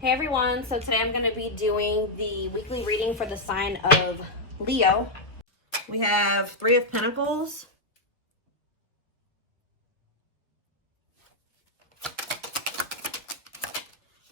Hey everyone, so today I'm going to be doing the weekly reading for the sign of Leo. We have Three of Pentacles.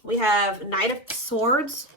We have Knight of Swords.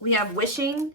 We have Wishing.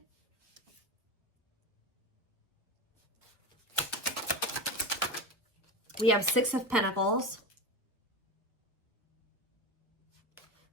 We have Six of Pentacles.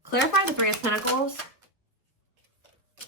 Clarify the Three of Pentacles.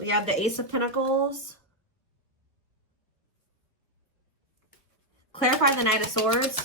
We have the Ace of Pentacles. Clarify the Knight of Swords.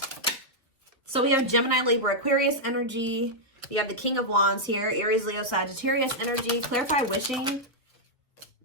So we have Gemini, Libra, Aquarius energy. We have the King of Wands here. Aries, Leo, Sagittarius energy. Clarify Wishing.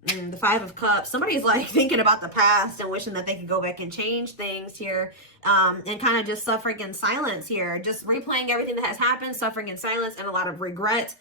The Five of Cups. Somebody's like thinking about the past and wishing that they could go back and change things here. And kind of just suffering in silence here. Just replaying everything that has happened. Suffering in silence and a lot of regret.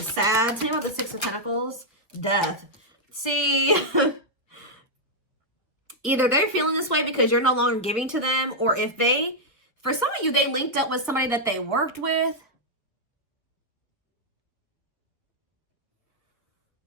Sad. Tell me about the Six of Pentacles. Death. See... Either they're feeling this way because you're no longer giving to them, or if they, for some of you, they linked up with somebody that they worked with.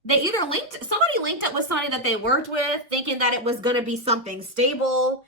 Somebody linked up with somebody that they worked with, thinking that it was going to be something stable,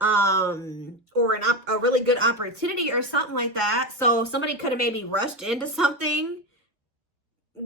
or a really good opportunity or something like that. So somebody could have maybe rushed into something.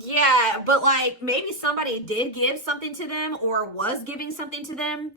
Yeah, but like maybe somebody did give something to them or was giving something to them.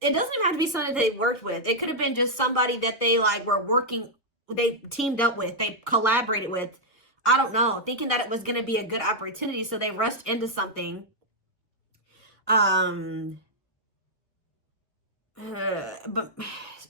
It doesn't even have to be somebody they worked with. It could have been just somebody that they like were working, they teamed up with, they collaborated with. I don't know, thinking that it was going to be a good opportunity, so they rushed into something. But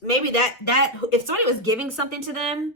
maybe that if somebody was giving something to them,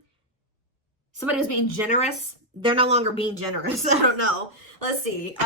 somebody was being generous, they're no longer being generous. I don't know. Let's see.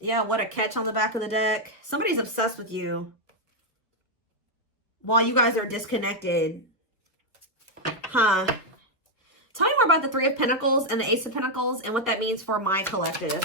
Yeah, what a catch on the back of the deck. Somebody's obsessed with you while you guys are disconnected. Huh. Tell me more about the Three of Pentacles and the Ace of Pentacles and what that means for my collective.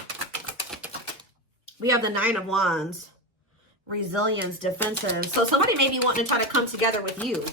We have the Nine of Wands. Resilience, defensive. So somebody may be wanting to try to come together with you.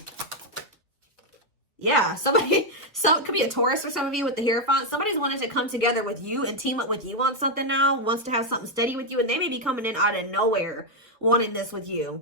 Yeah, it could be a Taurus for some of you with the Hierophant. Somebody's wanting to come together with you and team up with you on something now, wants to have something steady with you, and they may be coming in out of nowhere wanting this with you.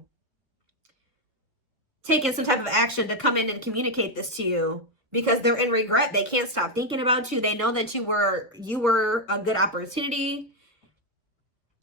Taking some type of action to come in and communicate this to you because they're in regret. They can't stop thinking about you. They know that you were a good opportunity.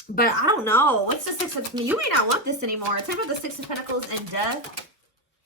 But I don't know. What's the Six of... You may not want this anymore. Tell me about the Six of Pentacles and Death.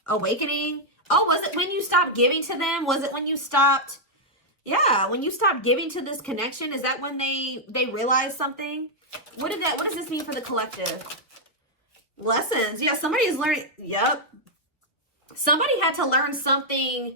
Awakening. Oh, was it when you stopped giving to them? Was it when you stopped? Yeah, when you stopped giving to this connection, is that when they realized something? What does this mean for the collective? Lessons. Yeah, somebody is learning. Yep. Somebody had to learn something.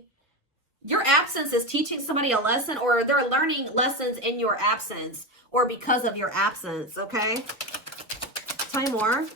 Your absence is teaching somebody a lesson, or they're learning lessons in your absence or because of your absence, okay? Tell me more.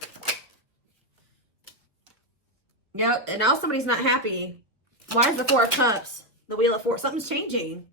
Yep, and now somebody's not happy. Why is the Four of Cups? The Wheel of Fortune. Something's changing.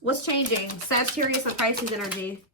What's changing? Sagittarius and Pisces energy.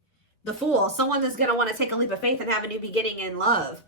The Fool. Someone that's going to want to take a leap of faith and have a new beginning in love.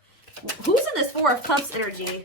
Who's in this Four of Cups energy?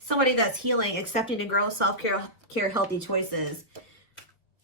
Somebody that's healing, accepting to grow, self-care, healthy choices.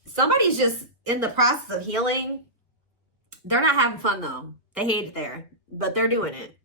Somebody's just in the process of healing. They're not having fun, though. They hate it there, but they're doing it.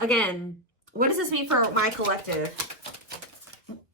Again, what does this mean for my collective?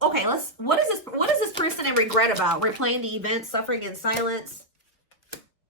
Okay, what is this person in regret about? Replaying the event, suffering in silence.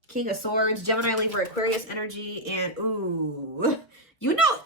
King of Swords, Gemini, Libra, Aquarius energy, and ooh, you know,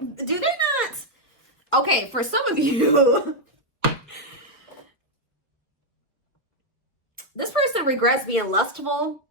do they not? Okay, for some of you, this person regrets being lustful.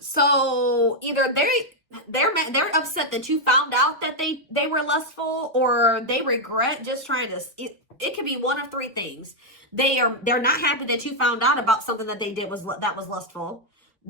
So either they're upset that you found out that they were lustful, or they regret just trying to. It could be one of three things. They're not happy that you found out about something that they did that was lustful,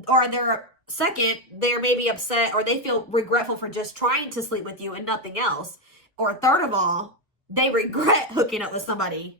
or they're maybe upset, or they feel regretful for just trying to sleep with you and nothing else, or third of all, they regret hooking up with somebody.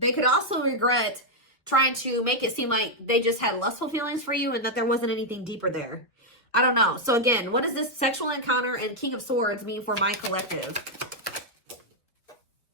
They could also regret trying to make it seem like they just had lustful feelings for you and that there wasn't anything deeper there. I don't know. So again, what does this sexual encounter and King of Swords mean for my collective?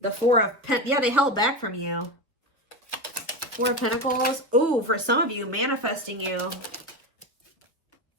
The Four of Pentacles. Yeah, they held back from you. Four of Pentacles. Ooh, for some of you, manifesting you.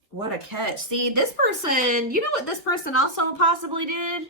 What a catch. See, this person, you know what this person also possibly did?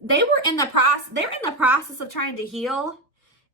They're in the process of trying to heal.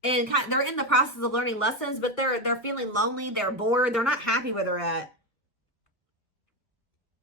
And they're in the process of learning lessons, but they're feeling lonely, they're bored, they're not happy where they're at.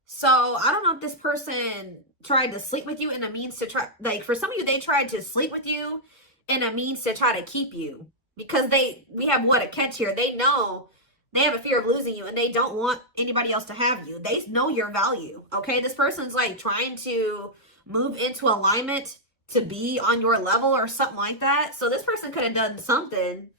So I don't know if this person tried to sleep with you in a means to try, like for some of you, they tried to sleep with you in a means to try to keep you. Because we have what a catch here. They know they have a fear of losing you and they don't want anybody else to have you. They know your value, okay? This person's like trying to move into alignment to be on your level or something like that. So this person could have done something.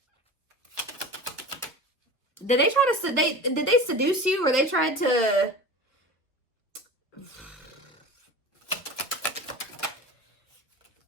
Did they try to, did they seduce you, or they tried to...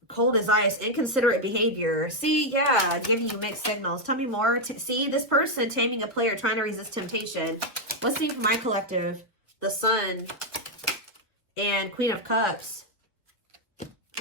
Cold as ice, inconsiderate behavior. See, yeah, giving you mixed signals. Tell me more. See, this person taming a player, trying to resist temptation. Let's see for my collective. The Sun and Queen of Cups.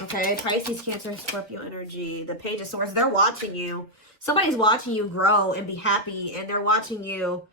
Okay, Pisces, Cancer, Scorpio energy. The Page of Swords. They're watching you. Somebody's watching you grow and be happy, and they're watching you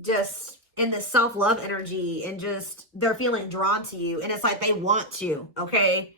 just in this self-love energy, and just they're feeling drawn to you, and it's like they want you, okay?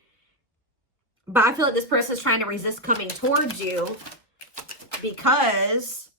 But I feel like this person is trying to resist coming towards you because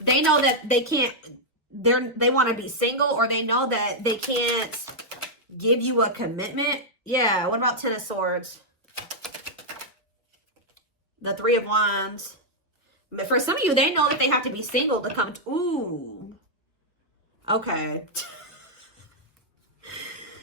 they know that they can't, they want to be single, or they know that they can't give you a commitment. Yeah, what about Ten of Swords? The Three of Wands. But for some of you, they know that they have to be single to come to, ooh. Okay.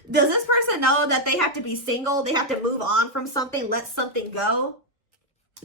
Does this person know that they have to be single? They have to move on from something, let something go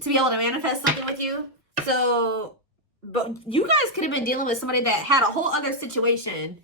to be able to manifest something with you? So, but you guys could have been dealing with somebody that had a whole other situation,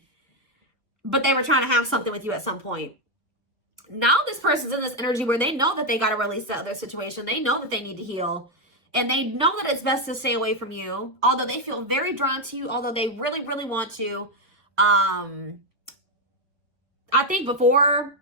but they were trying to have something with you at some point. Now this person's in this energy where they know that they got to release that other situation. They know that they need to heal. And they know that it's best to stay away from you. Although they feel very drawn to you. Although they really, really want to. I think before,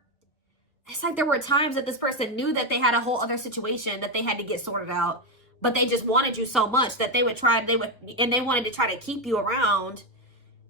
it's like there were times that this person knew that they had a whole other situation that they had to get sorted out, but they just wanted you so much that they wanted to try to keep you around.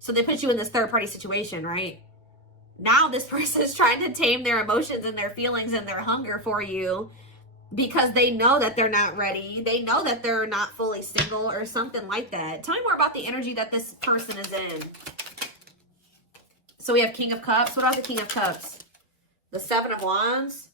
So they put you in this third party situation, right? Now this person is trying to tame their emotions and their feelings and their hunger for you because they know that they're not ready. They know that they're not fully single or something like that. Tell me more about the energy that this person is in. So we have King of Cups. What about the King of Cups? The Seven of Wands.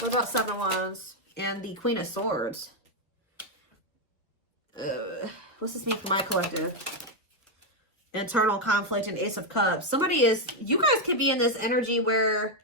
What about Seven of Wands? And the Queen of Swords. What's this mean for my collective? Internal conflict and Ace of Cups. You guys could be in this energy where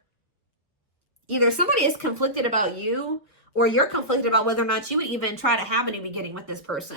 either somebody is conflicted about you, or you're conflicted about whether or not you would even try to have any beginning with this person.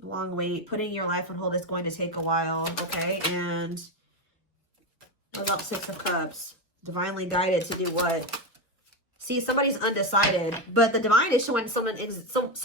Long wait. Putting your life on hold is going to take a while. Okay. And what about Six of Cups? Divinely guided to do what? See, somebody's undecided, but the divine is showing someone,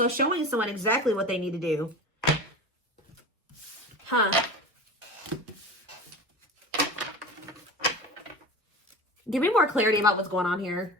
showing someone exactly what they need to do. Huh. Give me more clarity about what's going on here.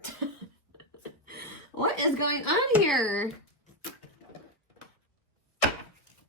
What is going on here?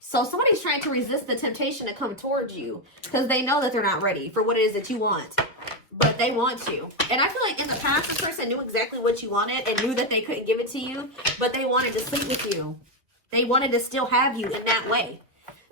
So somebody's trying to resist the temptation to come towards you because they know that they're not ready for what it is that you want, but they want you. And I feel like in the past, this person knew exactly what you wanted and knew that they couldn't give it to you, but they wanted to sleep with you. They wanted to still have you in that way.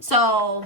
So,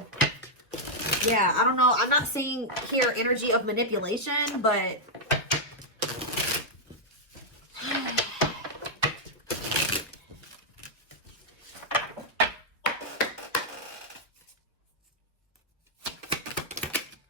yeah, I don't know. I'm not seeing here energy of manipulation, but...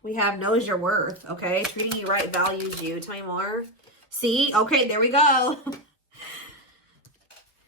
We have knows your worth, okay? Treating you right, values you. Tell me more. See? Okay, there we go.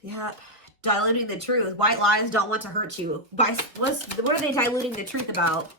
Yeah. Diluting the truth. White lies don't want to hurt you. What are they diluting the truth about?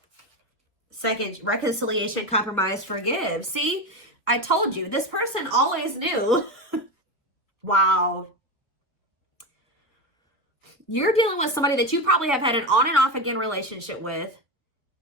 Second, reconciliation, compromise, forgive. See? I told you. This person always knew. Wow. You're dealing with somebody that you probably have had an on and off again relationship with.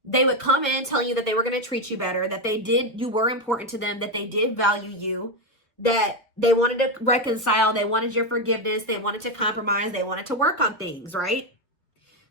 They would come in telling you that they were going to treat you better, that you were important to them, that they did value you, that they wanted to reconcile, they wanted your forgiveness, they wanted to compromise, they wanted to work on things, right?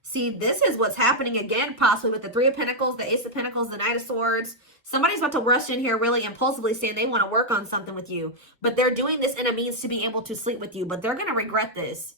See, this is what's happening again, possibly with the Three of Pentacles, the Ace of Pentacles, the Knight of Swords. Somebody's about to rush in here really impulsively saying they want to work on something with you, but they're doing this in a means to be able to sleep with you, but they're going to regret this.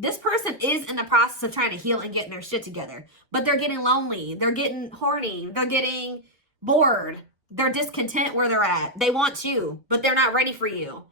This person is in the process of trying to heal and getting their shit together, but they're getting lonely. They're getting horny. They're getting bored. They're discontent where they're at. They want you, but they're not ready for you.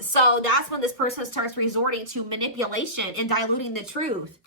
So that's when this person starts resorting to manipulation and diluting the truth.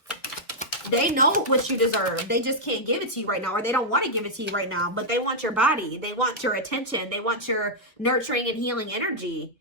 They know what you deserve. They just can't give it to you right now, or they don't want to give it to you right now, but they want your body. They want your attention. They want your nurturing and healing energy.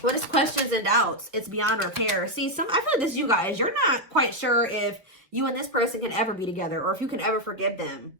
What is questions and doubts? It's beyond repair. See, I feel like this is you guys. You're not quite sure if you and this person can ever be together or if you can ever forgive them.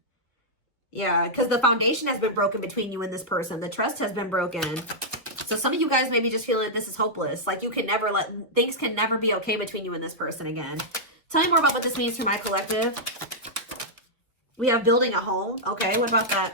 Yeah, because the foundation has been broken between you and this person. The trust has been broken. So some of you guys maybe just feeling like this is hopeless. Like you can never things can never be okay between you and this person again. Tell me more about what this means for my collective. We have building a home. Okay, what about that?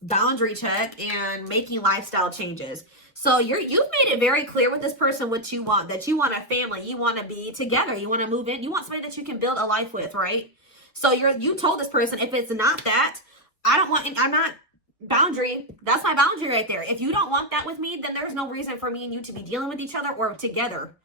Boundary check and making lifestyle changes. So you've made it very clear with this person what you want, that you want a family, you want to be together, you want to move in, you want somebody that you can build a life with, right? So you told this person, if it's not that, I'm not boundary. That's my boundary right there. If you don't want that with me, then there's no reason for me and you to be dealing with each other or together.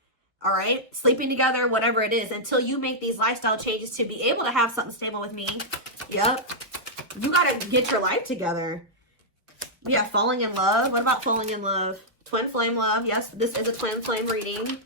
All right, sleeping together, whatever it is, until you make these lifestyle changes to be able to have something stable with me. Yep, you got to get your life together. Yeah, falling in love. What about falling in love? Twin flame love. Yes, this is a twin flame reading.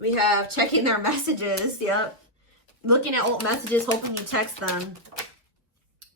We have checking their messages. Yep. Looking at old messages, hoping you text them.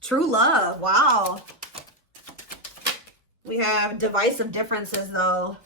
True love. Wow. We have divisive differences, though.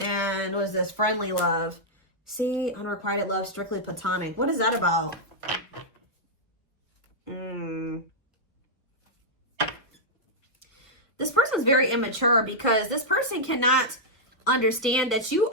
And what is this? Friendly love. See, unrequited love, strictly platonic. What is that about? This person's very immature because this person cannot understand that you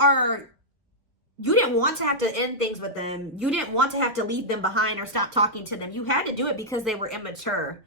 didn't want to have to end things with them. You didn't want to have to leave them behind or stop talking to them. You had to do it because they were immature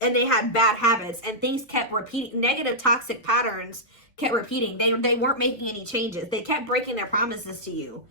and they had bad habits and things kept repeating. Negative, toxic patterns kept repeating. They weren't making any changes. They kept breaking their promises to you.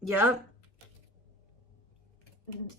Yep.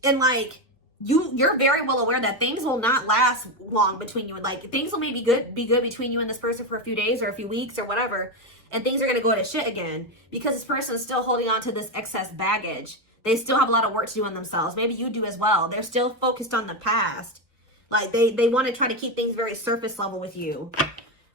And like, you're very well aware that things will not last long between you. Like things will maybe be good between you and this person for a few days or a few weeks or whatever. And things are going to go to shit again because this person is still holding on to this excess baggage. They still have a lot of work to do on themselves. Maybe you do as well. They're still focused on the past. Like they want to try to keep things very surface level with you.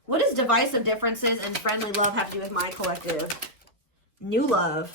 What does divisive differences and friendly love have to do with my collective? New love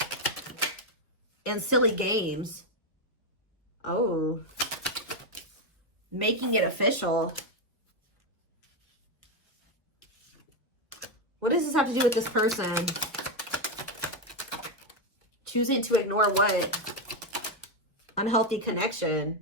and silly games. Oh, making it official. What does this have to do with this person? Choosing to ignore what? Unhealthy connection.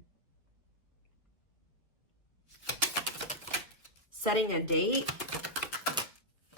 Setting a date.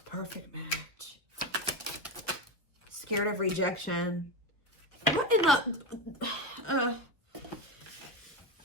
Perfect match. Scared of rejection. What in the...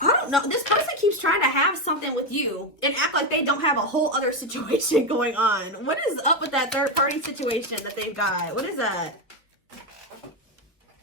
I don't know. This person keeps trying to have something with you and act like they don't have a whole other situation going on. What is up with that third party situation that they've got? What is that?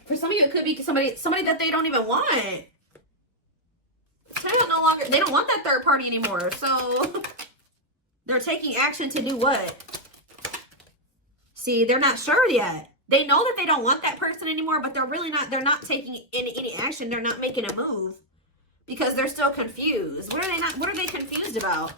For some of you, it could be somebody that they don't even want. They don't want that third party anymore. So they're taking action to do what? See, they're not sure yet. They know that they don't want that person anymore, but they're not taking any action. They're not making a move. Because they're still confused. What are they confused about?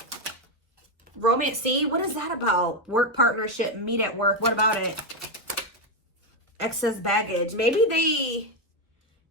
Romance, see? What is that about? Work partnership, meet at work. What about it? Excess baggage. Maybe they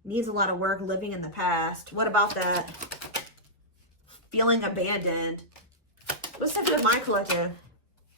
needs a lot of work living in the past. What about that? Feeling abandoned. What's up with my collective?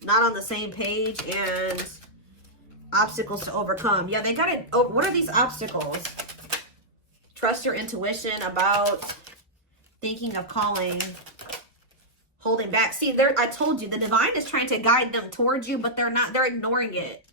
Not on the same page and obstacles to overcome. Yeah, they got it. Oh, what are these obstacles? Trust your intuition about... Thinking of calling, holding back. See, I told you, the divine is trying to guide them towards you, but they're not. They're ignoring it.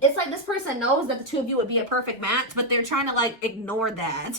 It's like this person knows that the two of you would be a perfect match, but they're trying to like ignore that.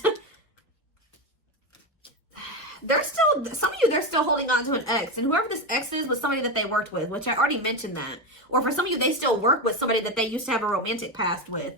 They're still, some of you, they're still holding on to an ex. And whoever this ex is was somebody that they worked with, which I already mentioned that. Or for some of you, they still work with somebody that they used to have a romantic past with.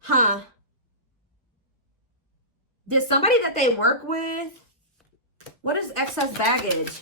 Huh. Did somebody that they work with, what is excess baggage?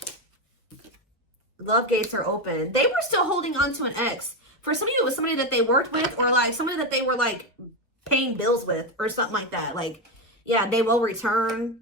Love gates are open. They were still holding on to an ex. For some of you, it was somebody that they worked with, or like somebody that they were like paying bills with or something like that. Like, yeah, they will return.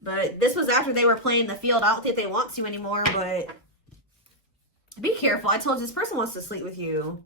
But this was after they were playing the field. I don't think they want to anymore, but be careful. I told you, this person wants to sleep with you.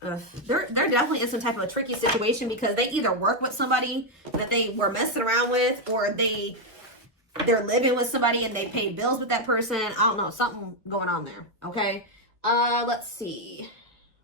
They're definitely in some type of a tricky situation because they either work with somebody that they were messing around with, or they're living with somebody and they pay bills with that person. I don't know, something going on there. Okay. Let's see.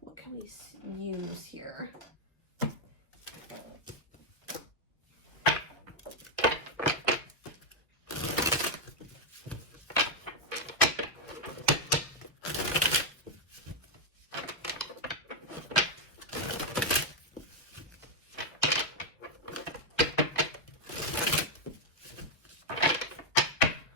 What can we use here?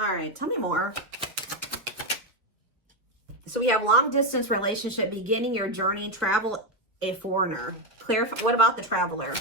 All right, tell me more. So we have long distance relationship, beginning your journey, travel, a foreigner. Clarify, what about the traveler?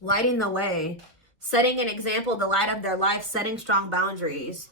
Lighting the way, setting an example, the light of their life, setting strong boundaries.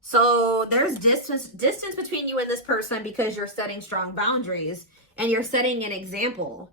So there's distance between you and this person because you're setting strong boundaries and you're setting an example.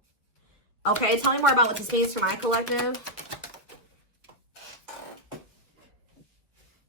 Okay, tell me more about what this means for my collective.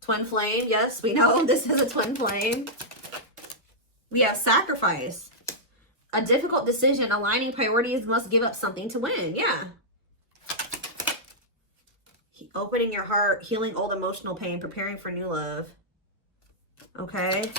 Twin flame, yes, we know this is a twin flame. We have sacrifice. A difficult decision, aligning priorities, must give up something to win. Yeah. Opening your heart, healing old emotional pain, preparing for new love. Okay.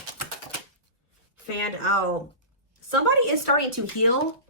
Fan out. Somebody is starting to heal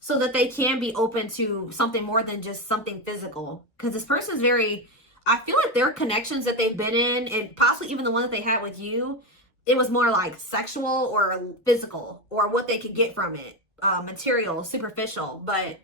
so that they can be open to something more than just something physical. Because this person's very... I feel like their connections that they've been in, and possibly even the one that they had with you, it was more like sexual or physical, or what they could get from it. Material, superficial. But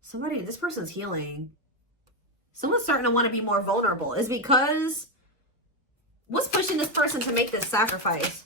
somebody, this person's healing. Someone's starting to want to be more vulnerable. Is because what's pushing this person to make this sacrifice?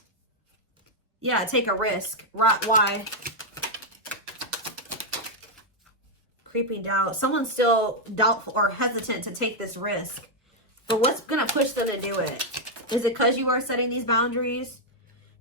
Yeah, take a risk. Why? Creeping doubt. Someone's still doubtful or hesitant to take this risk. But what's going to push them to do it? Is it because you are setting these boundaries?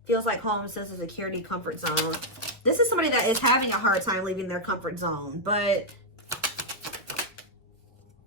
Feels like home, sense of security, comfort zone. This is somebody that is having a hard time leaving their comfort zone. But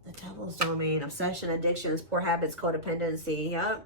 the devil's domain, obsession, addictions, poor habits, codependency. Yep.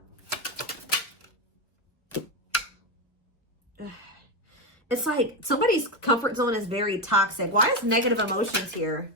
It's like somebody's comfort zone is very toxic. Why is negative emotions here?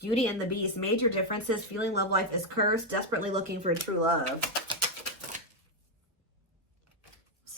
Beauty and the Beast. Major differences. Feeling love life is cursed. Desperately looking for true love.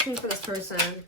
What's for this person?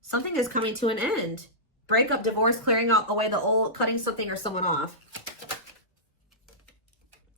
Something is coming to an end. Breakup, divorce, clearing out away the old, cutting something or someone off.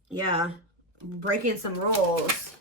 Yeah. Breaking some rules.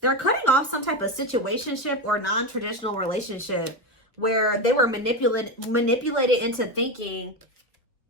They're cutting off some type of situationship or non-traditional relationship where they were manipulated into thinking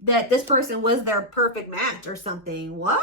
that this person was their perfect match or something. What?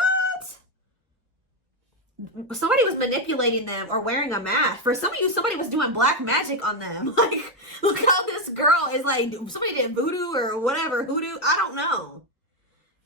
Somebody was manipulating them or wearing a mask. For some of you, somebody was doing black magic on them. Like, look how this girl is like, somebody did voodoo or whatever, hoodoo. I don't know.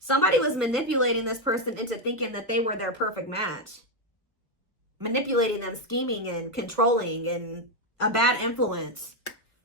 Somebody was manipulating this person into thinking that they were their perfect match. Manipulating them, scheming and controlling and a bad influence.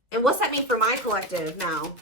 And what's that mean for my collective now?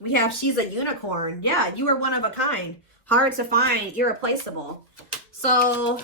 We have she's a unicorn. Yeah, you are one of a kind. Hard to find, irreplaceable. So,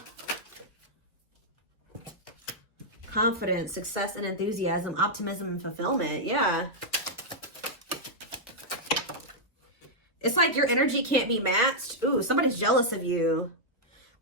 confidence, success and enthusiasm, optimism and fulfillment. Yeah. It's like your energy can't be matched. Ooh, somebody's jealous of you.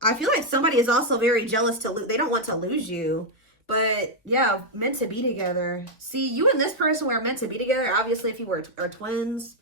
I feel like somebody is also very jealous to lose. They don't want to lose you. But yeah, meant to be together. See, you and this person were meant to be together. Obviously, if you are twins.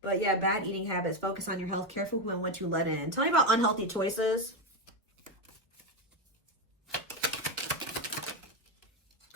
But yeah, bad eating habits. Focus on your health. Careful who and what you let in. Tell me about unhealthy choices.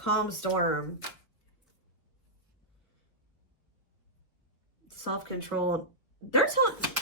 Calm storm. Self-controlled. They're telling...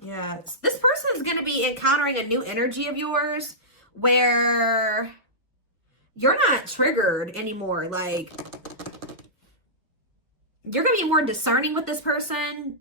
Yeah, this person is going to be encountering a new energy of yours where you're not triggered anymore. Like, you're going to be more discerning with this person,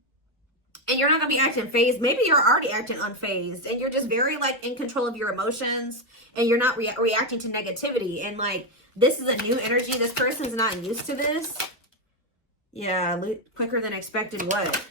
and you're not going to be acting phased. Maybe you're already acting unfazed, and you're just very, like, in control of your emotions, and you're not reacting to negativity. And, like, this is a new energy. This person's not used to this. Yeah, quicker than expected. What?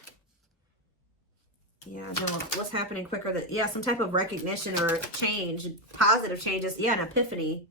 Yeah, no, what's happening quicker than... Yeah, some type of recognition or change. Positive changes. Yeah, an epiphany.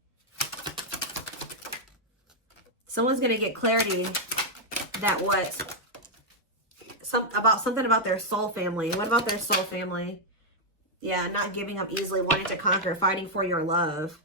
Someone's going to get clarity that what... something about their soul family. What about their soul family? Yeah, not giving up easily, wanting to conquer, fighting for your love.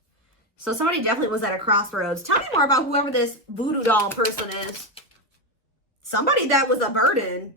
So somebody definitely was at a crossroads. Tell me more about whoever this voodoo doll person is. Somebody that was a burden.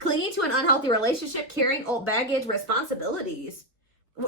Clinging to an unhealthy relationship, carrying old baggage, responsibilities.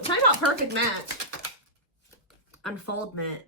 Tell me about perfect match. Unfoldment.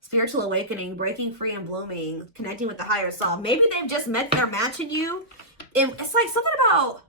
Spiritual awakening, breaking free and blooming, connecting with the higher self. Maybe they've just met their match in you. And it's like something about,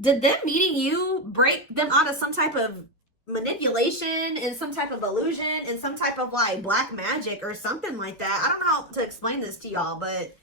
did them meeting you break them out of some type of manipulation and some type of illusion and some type of like black magic or something like that? I don't know how to explain this to y'all, but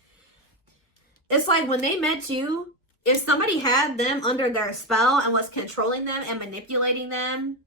it's like when they met you, if somebody had them under their spell and was controlling them and manipulating them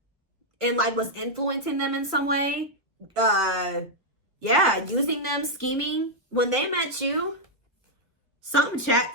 and like was influencing them in some way, yeah, using them, scheming, when they met you,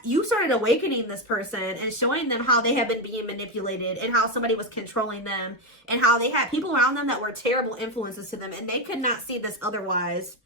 you started awakening this person and showing them how they had been being manipulated and how somebody was controlling them and how they had people around them that were terrible influences to them and they could not see this otherwise.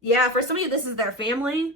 Yeah, for some of you, this is their family.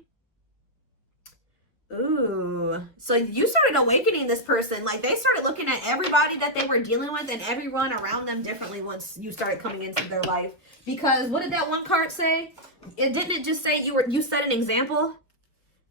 Ooh, so you started awakening this person. Like they started looking at everybody that they were dealing with and everyone around them differently once you started coming into their life. Because what did that one card say? Didn't it just say you set an example?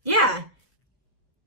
Yeah.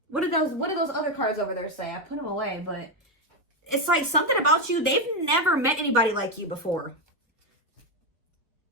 What did those other cards over there say? I put them away, but it's like something about you. They've never met anybody like you before.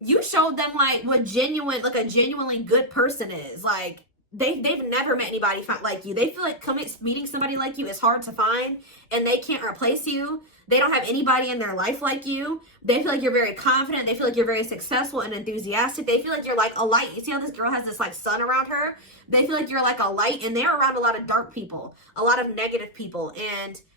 You showed them like what a genuinely good person is. Like they've never met anybody like you. They feel like meeting somebody like you is hard to find and they can't replace you. They don't have anybody in their life like you. They feel like you're very confident. They feel like you're very successful and enthusiastic. They feel like you're like a light. You see how this girl has this like sun around her? They feel like you're like a light and they're around a lot of dark people, a lot of negative people. And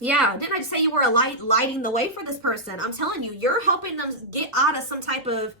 yeah, didn't I just say you were a light lighting the way for this person? I'm telling you, you're helping them get out of some type of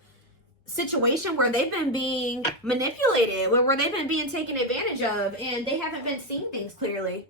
situation where they've been being manipulated, where they've been being taken advantage of and they haven't been seeing things clearly.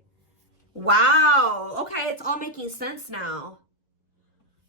Wow. Okay, it's all making sense now.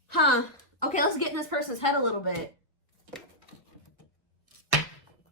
Huh. Okay, let's get in this person's head a little bit.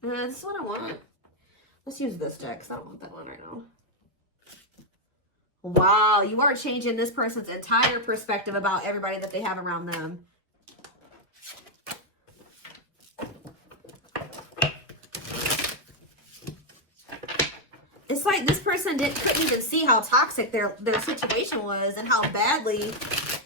This is what I want. Let's use this deck because I don't want that one right now. Wow, you are changing this person's entire perspective about everybody that they have around them. It's like this person couldn't even see how toxic their situation was and how badly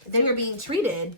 they were being treated.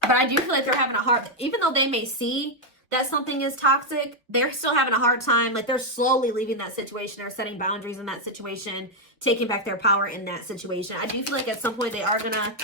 But I do feel like they're having a hard, even though they may see that something is toxic, they're still having a hard time. Like they're slowly leaving that situation or setting boundaries in that situation, taking back their power in that situation. I do feel like at some point they are gonna,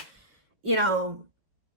you know,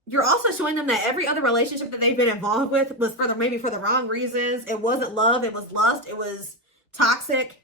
you're also showing them that every other relationship that they've been involved with was maybe for the wrong reasons. It wasn't love. It was lust. It was toxic.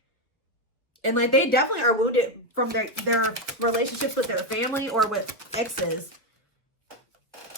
And like they definitely are wounded from their relationships with their family or with exes.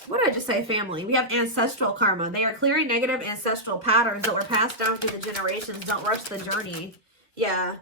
What did I just say? Family. We have ancestral karma. They are clearing negative ancestral patterns that were passed down through the generations. Don't rush the journey. Yeah.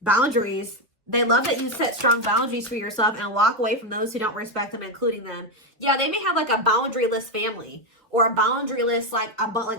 Boundaries. They love that you set strong boundaries for yourself and walk away from those who don't respect them, including them. Yeah, they may have like a boundaryless family or a boundaryless, like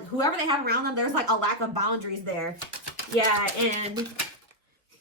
whoever they have around them, there's like a lack of boundaries there. Yeah, and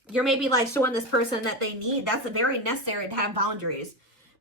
you're maybe like showing this person that they need. That's very necessary to have boundaries.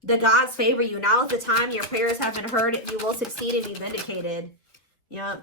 The gods favor you. Now is the time your prayers have been heard. You will succeed and be vindicated. Yep.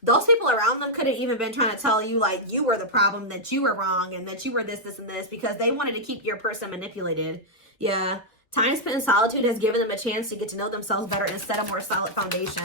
Those people around them could have even been trying to tell you like you were the problem, that you were wrong, and that you were this, and this, because they wanted to keep your person manipulated. Yeah. Time spent in solitude has given them a chance to get to know themselves better and set a more solid foundation.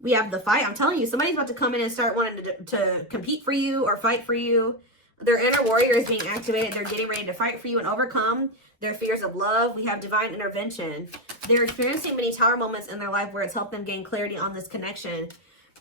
We have the fight. I'm telling you, somebody's about to come in and start wanting to compete for you or fight for you. Their inner warrior is being activated. They're getting ready to fight for you and overcome their fears of love. We have divine intervention. They're experiencing many tower moments in their life where it's helped them gain clarity on this connection.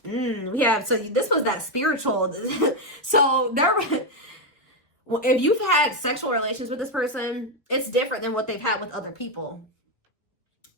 We have, so this was that spiritual. So if you've had sexual relations with this person, it's different than what they've had with other people.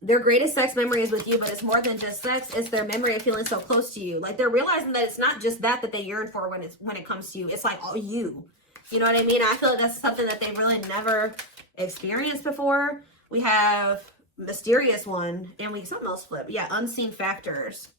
Their greatest sex memory is with you, but it's more than just sex. It's their memory of feeling so close to you. Like, they're realizing that it's not just that they yearn for when it comes to you. It's like all you. You know what I mean? I feel like that's something that they really never experienced before. We have mysterious one, and something else flip. Yeah, unseen factors.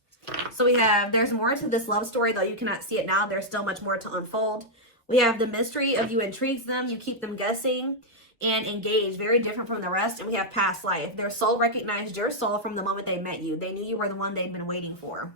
So we have, there's more to this love story, though you cannot see it now. There's still much more to unfold. We have the mystery of you intrigues them. You keep them guessing and engaged. Very different from the rest. And we have past life. Their soul recognized your soul from the moment they met you. They knew you were the one they'd been waiting for.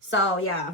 So, yeah.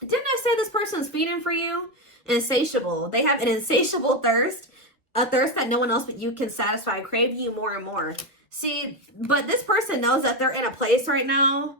Didn't I say this person's feeding for you? Insatiable. They have an insatiable thirst. A thirst that no one else but you can satisfy. Crave you more and more. See, but this person knows that they're in a place right now.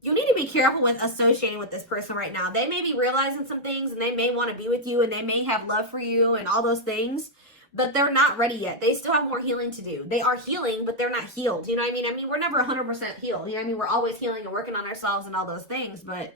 You need to be careful with associating with this person right now. They may be realizing some things, and they may want to be with you, and they may have love for you and all those things, but they're not ready yet. They still have more healing to do. They are healing, but they're not healed. You know what I mean? I mean, we're never 100% healed. You know what I mean? We're always healing and working on ourselves and all those things, but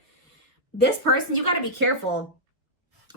this person, you got to be careful,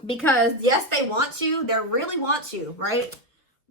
because yes, they want you. They really want you, right?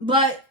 But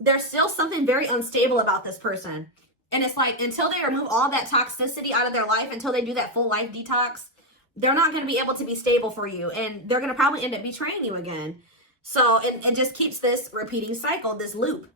there's still something very unstable about this person. And it's like, until they remove all that toxicity out of their life, until they do that full life detox, they're not going to be able to be stable for you. And they're going to probably end up betraying you again. So it just keeps this repeating cycle, this loop.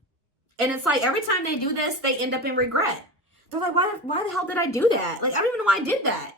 And it's like, every time they do this, they end up in regret. They're like, why the hell did I do that? Like, I don't even know why I did that.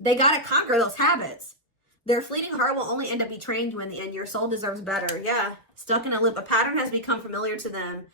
They got to conquer those habits. Their fleeting heart will only end up betraying you in the end. Your soul deserves better. Yeah. Stuck in a loop. A pattern has become familiar to them.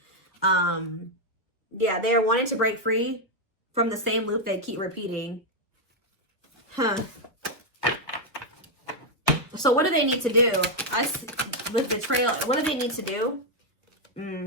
Yeah, they are wanting to break free from the same loop they keep repeating. So what do they need to do? With betrayal, what do they need to do?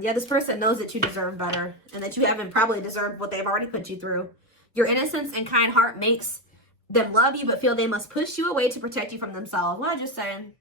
Yeah, this person knows that you deserve better, and that you haven't probably deserved what they've already put you through. Your innocence and kind heart makes them love you, but feel they must push you away to protect you from themselves. What I just saying.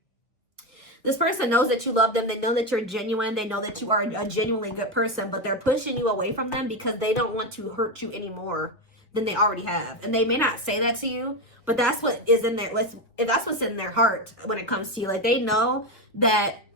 This person knows that you love them. They know that you're genuine. They know that you are a genuinely good person, but they're pushing you away from them because they don't want to hurt you any more than they already have. And they may not say that to you, but that's what is in there. That's what's in their heart when it comes to you. Like, they know that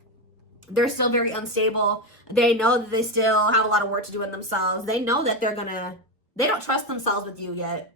they're still very unstable. They know that they still have a lot of work to do in themselves. They know that they don't trust themselves with you yet.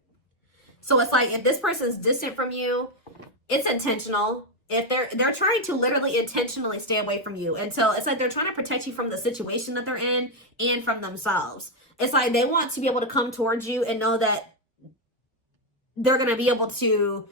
So it's like, if this person's distant from you, it's intentional. If they're trying to literally intentionally stay away from you until it's like they're trying to protect you from the situation that they're in and from themselves. It's like they want to be able to come towards you and know that they're going to be able to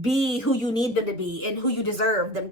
be who you need them to be and who you deserve them,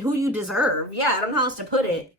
who you deserve. Yeah, I don't know how else to put it.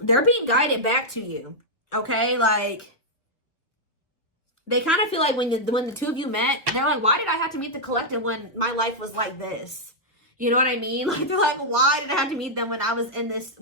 They're being guided back to you. Okay, like, they kind of feel like when the two of you met, they're like, why did I have to meet the collective when my life was like this? You know what I mean? Like, they're like, why did I have to meet them when I was in this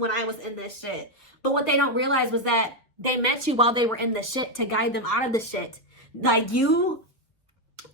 shit? But what they don't realize was that they met you while they were in the shit to guide them out of the shit. Like, you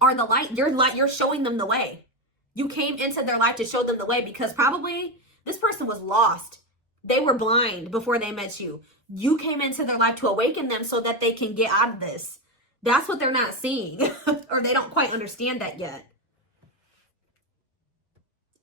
are the light. You're showing them the way. You came into their life to show them the way, because probably this person was lost. They were blind before they met you. You came into their life to awaken them so that they can get out of this. That's what they're not seeing, or they don't quite understand that yet.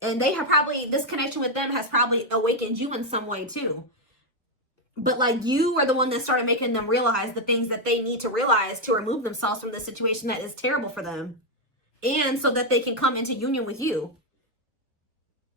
And they have probably, this connection with them has probably awakened you in some way too. But like, you are the one that started making them realize the things that they need to realize to remove themselves from the situation that is terrible for them. And so that they can come into union with you.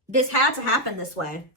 This had to happen this way.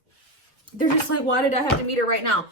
They're just like, why did I have to meet her right now?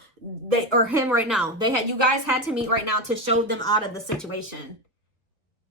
Or him right now. You guys had to meet right now to show them out of the situation.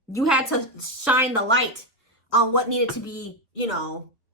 You had to shine the light on what needed to be,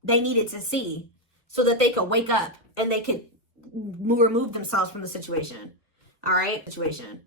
they needed to see, so that they could wake up and they could remove themselves from the situation. All right? Situation.